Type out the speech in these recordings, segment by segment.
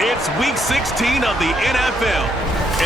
It's Week 16 of the NFL,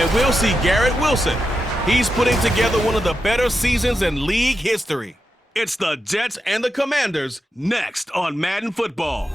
and we'll see Garrett Wilson. He's putting together one of the better seasons in league history. It's the Jets and the Commanders next on Madden Football.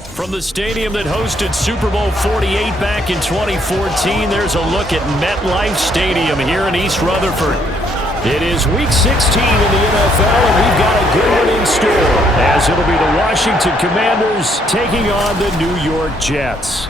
From the stadium that hosted Super Bowl 48 back in 2014, there's a look at MetLife Stadium here in East Rutherford. It is Week 16 in the NFL, and we've got a good one in store, as it'll be the Washington Commanders taking on the New York Jets.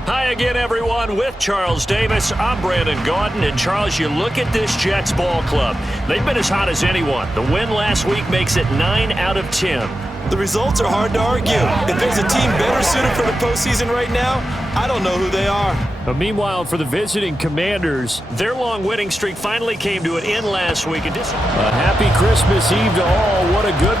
Hi again, everyone. With Charles Davis, I'm Brandon Gaudin. And Charles, you look at this Jets ball club. They've been as hot as anyone. The win last week makes it 9 out of 10. The results are hard to argue. If there's a team better suited for the postseason right now, I don't know who they are. But meanwhile, for the visiting Commanders, their long winning streak finally came to an end last week. A happy Christmas Eve to all. What a good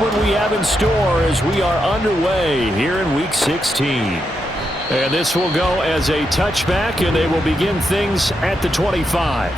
one we have in store as we are underway here in Week 16. And this will go as a touchback, and they will begin things at the 25.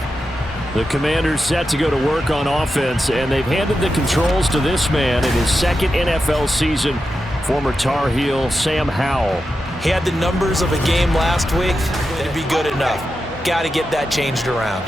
The Commanders set to go to work on offense, and they've handed the controls to this man in his second NFL season, former Tar Heel Sam Howell. He had the numbers of a game last week. It'd be good enough. Got to get that changed around.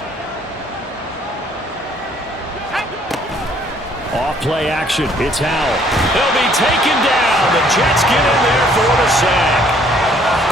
Off play action. It's Howell. He'll be taken down. The Jets get in there for the sack.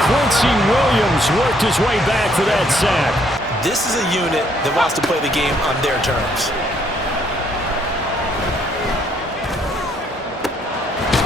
Quincy Williams worked his way back for that sack. This is a unit that wants to play the game on their terms.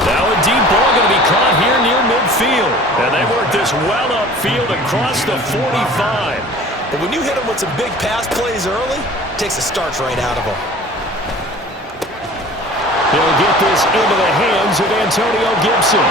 Now a deep ball going to be caught here near midfield. And they work this well upfield across the 45. But when you hit them with some big pass plays early, it takes the starch right out of them. They'll get this into the hands of Antonio Gibson.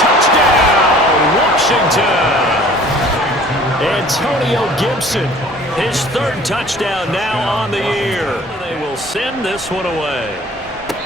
Touchdown, Washington! Antonio Gibson, his third touchdown now on the year. They will send this one away.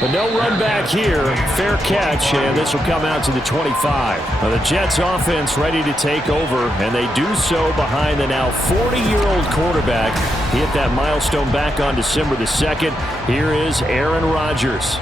But no run back here. Fair catch, and this will come out to the 25. Now the Jets offense ready to take over, and they do so behind the now 40-year-old quarterback. He hit that milestone back on December the 2nd. Here is Aaron Rodgers.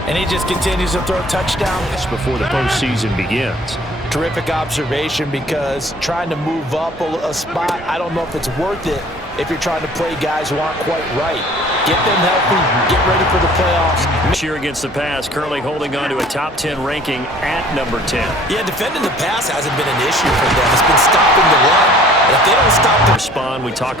And he just continues to throw touchdowns before the postseason begins. Terrific observation, because trying to move up a spot, I don't know if it's worth it if you're trying to play guys who aren't quite right. Get them healthy, get ready for the playoffs. This year against the pass, currently holding on to a top 10 ranking at number 10. Yeah, defending the pass hasn't been an issue for them. It's been stopping the run. And if they don't stop the respond, we talk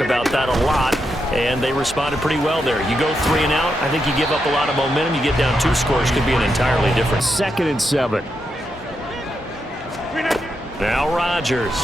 about that a lot, and they responded pretty well there. You go 3 and out, I think you give up a lot of momentum. You get down 2 scores, could be an entirely different. 2nd and 7. Now Rodgers.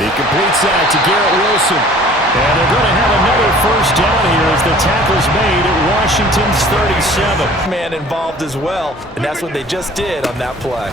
He completes that to Garrett Wilson. And they're going to have another first down here as the tackle's made at Washington's 37. Man involved as well, and that's what they just did on that play.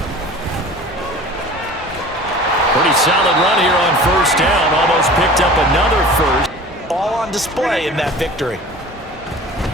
Pretty solid run here on first down. Almost picked up another first. All on display in that victory.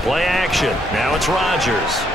Play action. Now it's Rodgers.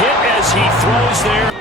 Hit as he throws there.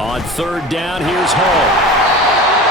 On 3rd down, here's Hall.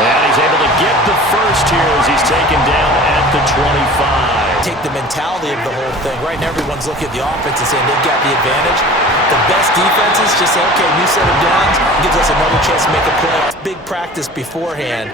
And he's able to get the first here as he's taken down at the 25. Take the mentality of the whole thing. Right now, everyone's looking at the offense and saying they've got the advantage. The best defenses just say, okay, new set of downs, gives us another chance to make a play. Big practice beforehand.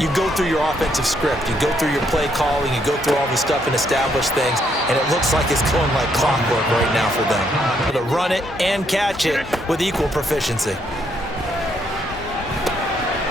You go through your offensive script. You go through your play calling. You go through all the stuff and establish things. And it looks like it's going like clockwork right now for them. To run it and catch it with equal proficiency.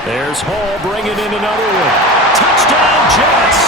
There's Hall bringing in another one. Touchdown, Jets!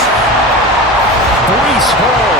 Breece Hall,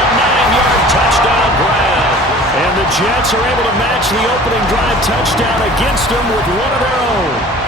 a 9-yard touchdown grab. And the Jets are able to match the opening drive touchdown against them with one of their own.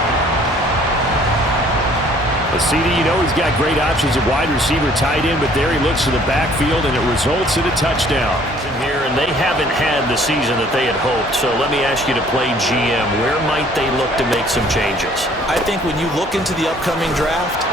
CD, you know he's got great options at wide receiver, tight end, but there he looks to the backfield, and it results in a touchdown. Here, and they haven't had the season that they had hoped, so let me ask you to play GM. Where might they look to make some changes? I think when you look into the upcoming draft,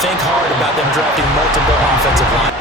think hard about them drafting multiple offensive line.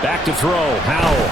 Back to throw, Howell.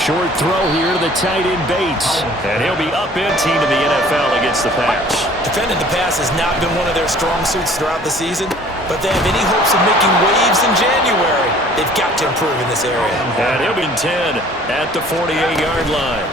Short throw here to the tight end Bates. And he'll be upending to the NFL against the pass. Defending the pass has not been one of their strong suits throughout the season, but they have any hopes of making waves in January. They've got to improve in this area. And he'll be 10 at the 48-yard line.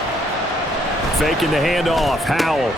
Faking the handoff. Howell.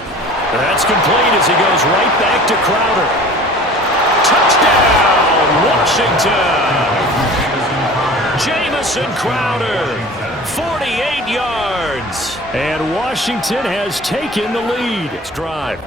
That's complete as he goes right back to Crowder. Touchdown, Washington! Jamison Crowder, 48 yards. And Washington has taken the lead. It's drive.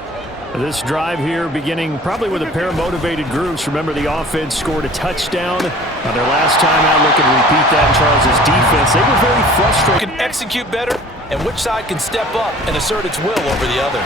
This drive here beginning probably with a pair of motivated groups. Remember, the offense scored a touchdown on their last time out. Looking to repeat that in Charles' defense. They were very frustrated. Can execute better, and which side can step up and assert its will over the other.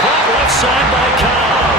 Caught left side by Cobb.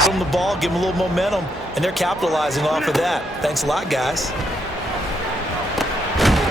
From the ball, give them a little momentum, and they're capitalizing off of that. Thanks a lot, guys.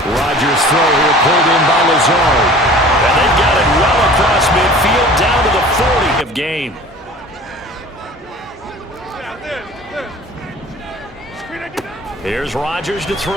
Rodgers' throw here pulled in by Lazard. And they've got it well across midfield down to the 40 of game. Here's Rodgers to throw.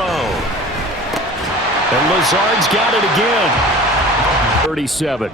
And Lazard's got it again. 37.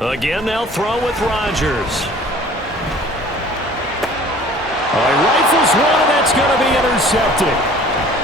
Again, they'll throw with Rodgers. He rifles one, and that's going to be intercepted.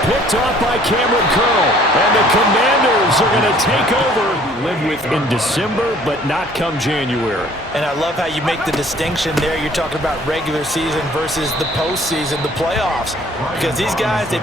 Picked off by Cameron Curl. And the Commanders are going to take over. Live with in December, but not come January. And I love how you make the distinction there. You're talking about regular season versus the postseason, the playoffs. Because these guys, they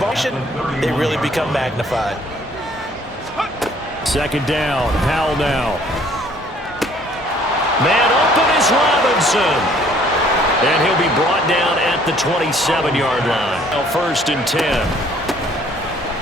really become magnified. Second down. Howell now. Man open is Robinson. And he'll be brought down at the 27-yard line. Now 1st and 10.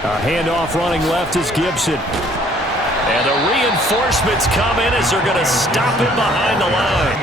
A handoff running left is Gibson. And the reinforcements come in as they're going to stop him behind the line.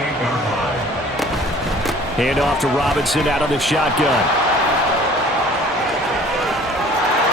Handoff to Robinson out of the shotgun.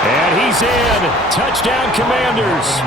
And he's in. Touchdown, Commanders.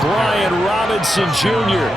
Brian Robinson Jr.,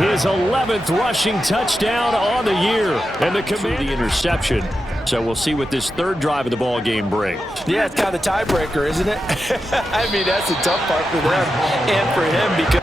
his 11th rushing touchdown on the year. And the interception. So we'll see what this third drive of the ball game brings. Yeah, it's kind of the tiebreaker, isn't it? I mean, that's a tough part for them and for him because...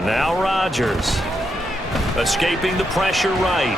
Now Rodgers. Escaping the pressure right.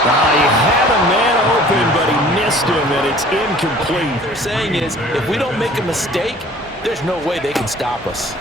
He had a man open, but he missed him, and it's incomplete. What they're saying is, if we don't make a mistake, there's no way they can stop us.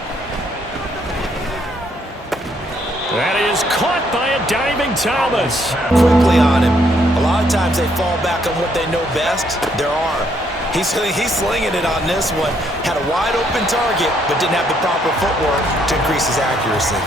That is caught by a diving Thomas. Quickly on him. A lot of times they fall back on what they know best, their arm. He's slinging it on this one. Had a wide open target, but didn't have the proper footwork to increase his accuracy.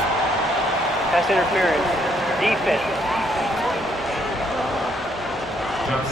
Pass interference. Defense.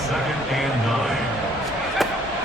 Second and 9.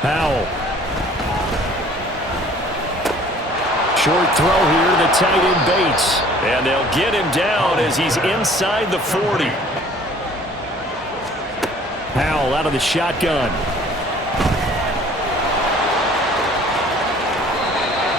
Howell. Short throw here to the tight end Bates. And they'll get him down as he's inside the 40. Howell out of the shotgun.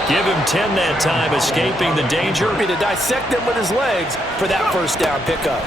Give him 10 that time, escaping the danger. To dissect them with his legs for that first down pickup.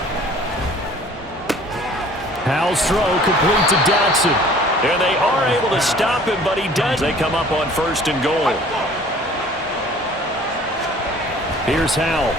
Howell's throw complete to Dotson. And they are able to stop him, but he does. They come up on 1st and goal. Here's Howell.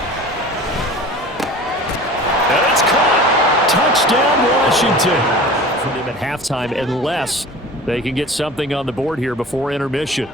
And it's caught. Touchdown, Washington. For them at halftime, unless they can get something on the board here before intermission.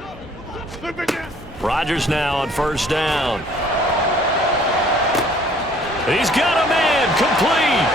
Rodgers now on 1st down. He's got a man, complete.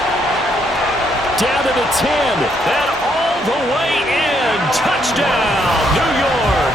Down to the 10, and all the way in. Touchdown, New York.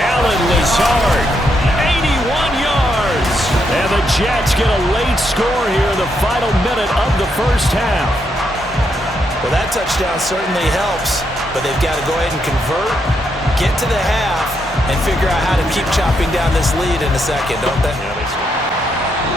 Allen Lazard, 81 yards. And the Jets get a late score here in the final minute of the first half. Well, that touchdown certainly helps, but they've got to go ahead and convert, get to the half, and figure out how to keep chopping down this lead in a second, don't they?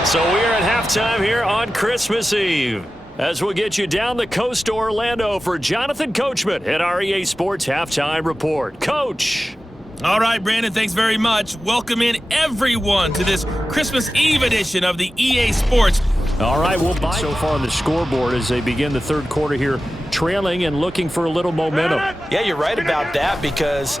So we are at halftime here on Christmas Eve, as we'll get you down the coast to Orlando for Jonathan Coachman at our EA Sports Halftime Report. Coach. All right, Brandon, thanks very much. Welcome in everyone to this Christmas Eve edition of the EA Sports. All right, we'll buy so far on the scoreboard as they begin the third quarter here, trailing and looking for a little momentum. Yeah, you're right about that because,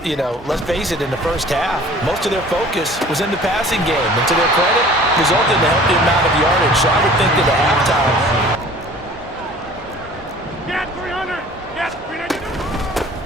let's face it, in the first half, most of their focus was in the passing game. And to their credit, resulted in a healthy amount of yardage. So I would think that at halftime,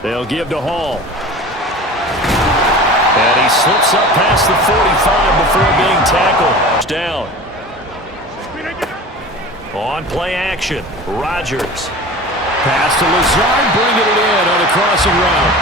they'll give to Hall. And he slips up past the 45 before being tackled. Down. On play action, Rodgers. Pass to Lazard, bringing it in on a crossing route.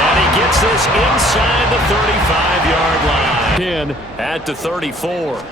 And he gets this inside the 35-yard line. In at the 34.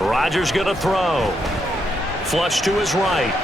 Rodgers going to throw. Flush to his right.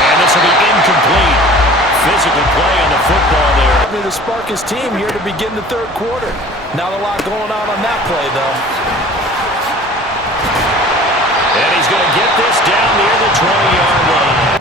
And this will be incomplete. Physical play on the football there. to spark his team here to begin the third quarter. Not a lot going on that play, though. And he's going to get this down near the 20-yard line.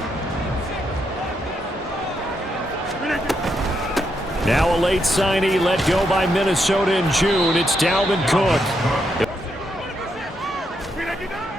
Now a late signee let go by Minnesota in June. It's Dalvin Cook.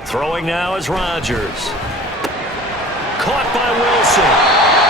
Throwing now is Rodgers. Caught by Wilson.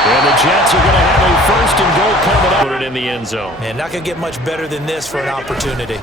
And the Jets are going to have a first and goal coming up. Put it in the end zone. Man, not going to get much better than this for an opportunity.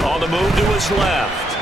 On the move to his left.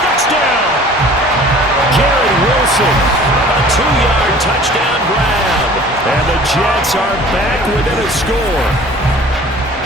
Touchdown! Garrett Wilson. A 2-yard touchdown grab. And the Jets are back within a score.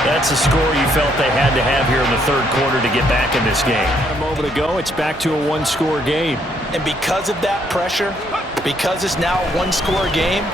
That's a score you felt they had to have here in the third quarter to get back in this game. A moment ago, it's back to a one-score game. And because of that pressure, because it's now a one-score game,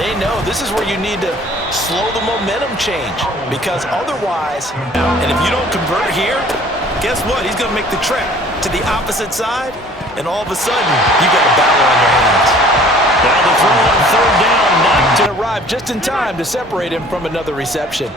they know this is where you need to slow the momentum change. Because otherwise, and if you don't convert here, guess what? He's going to make the trek to the opposite side, and all of a sudden, you got a battle on your hands. Now the throw on third down, knocked to arrive just in time to separate him from another reception.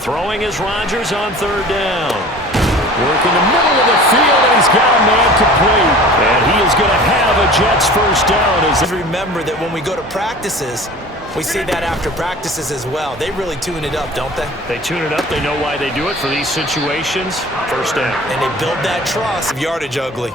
Throwing is Rodgers on third down. Work in the middle of the field, and he's got a man complete. And he is going to have a Jets first down. Just remember that when we go to practices, we see that after practices as well. They really tune it up, don't they? They tune it up. They know why they do it for these situations. First down. And they build that trust. Yardage ugly.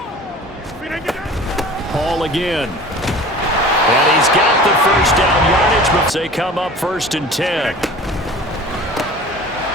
Hall again. And he's got the first down yardage, but they come up 1st and 10.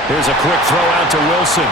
Here's a quick throw out to Wilson.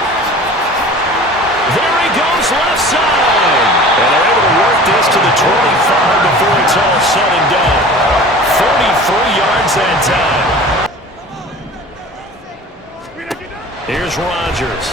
There he goes left side. And they're able to work this to the 25 before it's all said and done. 43 yards that time. Here's Rodgers.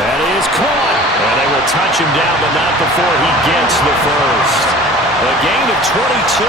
That is caught. And they will touch him down, but not before he gets the first. A gain of 22.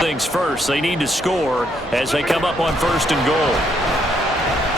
Things first, they need to score as they come up on 1st and goal.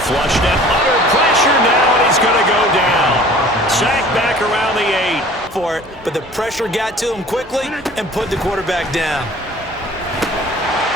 Flushed out, under pressure now, and he's going to go down. Sacked back around the 8. For it, but the pressure got to him quickly and put the quarterback down.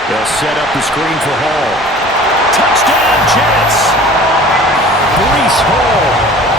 They'll set up the screen for Hall. Touchdown, Jets! Breece Hall,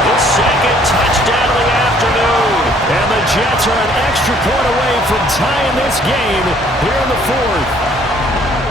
the second touchdown of the afternoon. And the Jets are an extra point away from tying this game here in the fourth.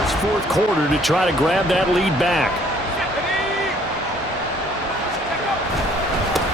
It's fourth quarter to try to grab that lead back.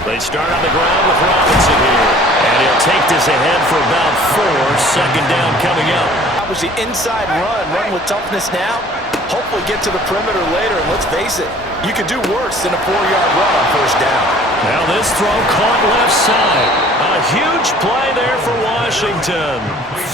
They start on the ground with Robinson here. And he'll take this ahead for about 4. Second down coming up. That was the inside run with toughness now. Hopefully get to the perimeter later. And let's face it, you could do worse than a 4-yard run on 1st down. Now this throw caught left side. A huge play there for Washington.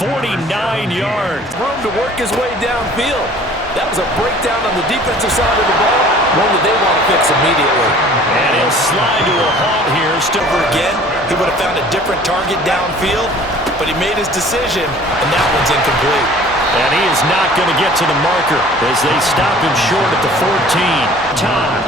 49 yards. Room to work his way downfield. That was a breakdown on the defensive side of the ball. One that they want to fix immediately. And he'll slide to a halt here. Still again, he would have found a different target downfield, but he made his decision, and that one's incomplete. And he is not going to get to the marker as they stop him short at the 14. Time.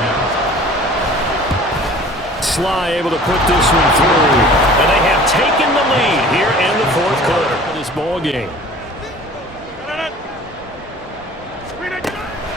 Sly able to put this one through. And they have taken the lead here in the fourth quarter of this ball game.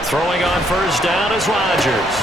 Throwing on 1st down is Rodgers.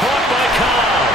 Caught by Cobb.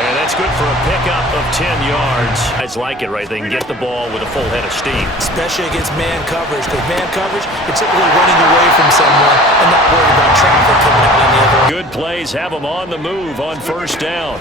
And that's good for a pickup of 10 yards. Guys like it, right? They can get the ball with a full head of steam. Especially against man coverage, because man coverage, you're typically running away from someone and not worried about traffic coming out on the other end. Good plays have them on the move on first down.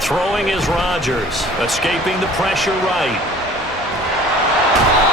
Throwing is Rodgers, escaping the pressure right.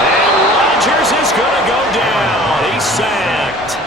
And Rodgers is going to go down. He's sacked.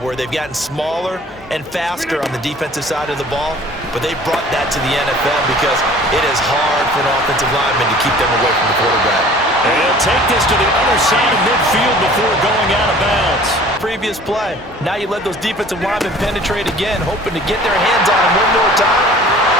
Where they've gotten smaller and faster on the defensive side of the ball, but they brought that to the NFL because it is hard for an offensive lineman to keep them away from the quarterback. And he'll take this to the other side of midfield before going out of bounds. Previous play. Now you let those defensive linemen penetrate again, hoping to get their hands on him one more time.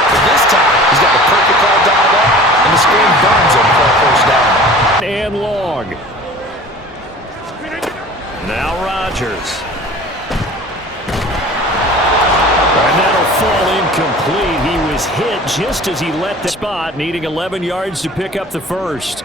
But this time, he's got the perfect call dialed up, and the screen burns him for a first down. And long. Now Rodgers. And that'll fall incomplete. He was hit just as he let the spot, needing 11 yards to pick up the first.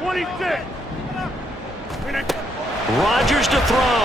26. Rodgers to throw.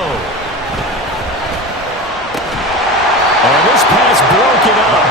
And this pass broken up.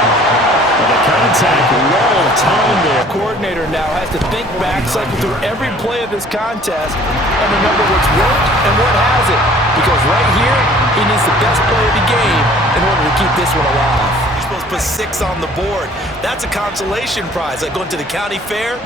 And the contact well timed there. Coordinator now has to think back, cycle through every play of this contest, and remember what's worked and what hasn't. Because right here, he needs the best play of the game in order to keep this one alive. You're supposed to put 6 on the board. That's a consolation prize, like going to the county fair.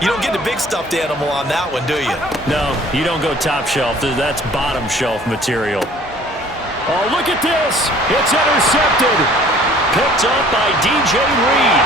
You don't get the big stuffed animal on that one, do you? No, you don't go top shelf. That's bottom shelf material. Oh, look at this. It's intercepted. Picked up by DJ Reed.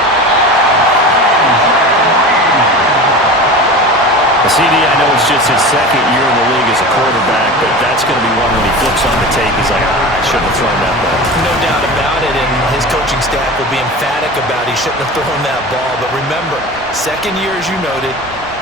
CD, I know it's just his second year in the league as a quarterback, but that's going to be one when he flips on the tape. He's like, I shouldn't have thrown that ball. No doubt about it, and his coaching staff will be emphatic about he shouldn't have thrown that ball. But remember, second year, as you noted,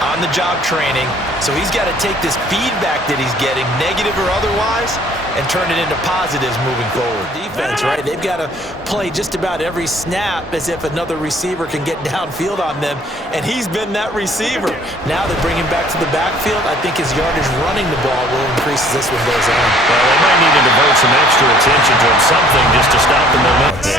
on-the-job training, so he's got to take this feedback that he's getting, negative or otherwise, and turn it into positives moving forward. Defense, right? They've got to play just about every snap as if another receiver can get downfield on them, and he's been that receiver. Now they bring him back to the backfield. I think his yardage running the ball will increase as this one goes on. Well, they might need to devote some extra attention to him, something just to stop the momentum.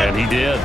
And he did.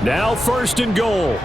Now first and goal.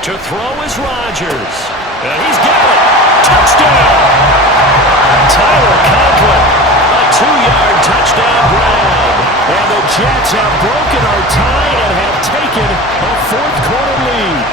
To throw is Rodgers. And he's got it. Touchdown! Tyler Conklin, a 2-yard touchdown grab. And the Jets have broken our tie and have taken a fourth-quarter lead.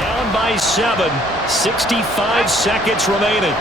Down by 7, 65 seconds remaining.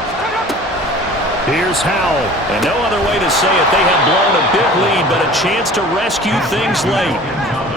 Here's Howell, and no other way to say it. They have blown a big lead, but a chance to rescue things late.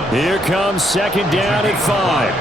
Here comes second down at 5.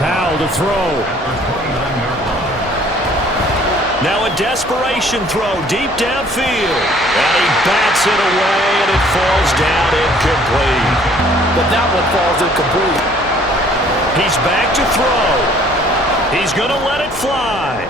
Howell to throw. Now a desperation throw deep downfield. And he bats it away, and it falls down incomplete. But that one falls incomplete. He's back to throw. He's going to let it fly.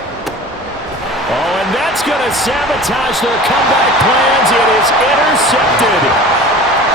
Oh, and that's going to sabotage their comeback plans. It is intercepted.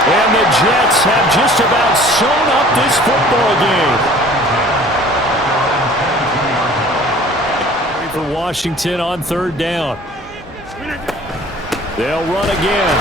And the Jets have just about sewn up this football game. For Washington on third down. They'll run again.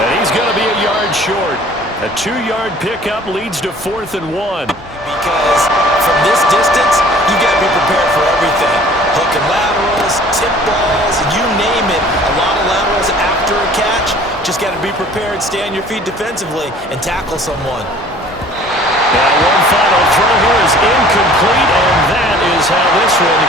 And he's going to be a yard short. A 2-yard pickup leads to 4th and 1. Because from this distance, you got to be prepared for everything. Hook and laterals, tip balls, you name it. A lot of laterals after a catch. Just got to be prepared, stay on your feet defensively, and tackle someone. Now one final throw here is incomplete, and that is how this one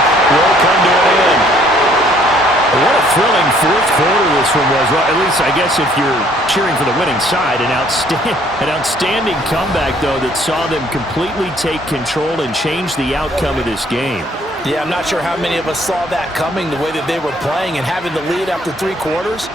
will come to an end. What a thrilling fourth quarter this one was. Well, at least, I guess, if you're cheering for the winning side, an outstanding comeback, though, that saw them completely take control and change the outcome of this game. Yeah, I'm not sure how many of us saw that coming, the way that they were playing and having the lead after 3 quarters.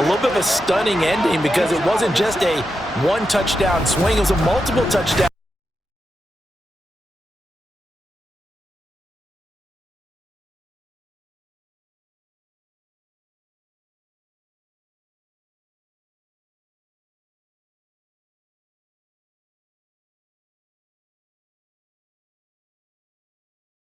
A little bit of a stunning ending because it wasn't just a one-touchdown swing. It was a multiple touchdown.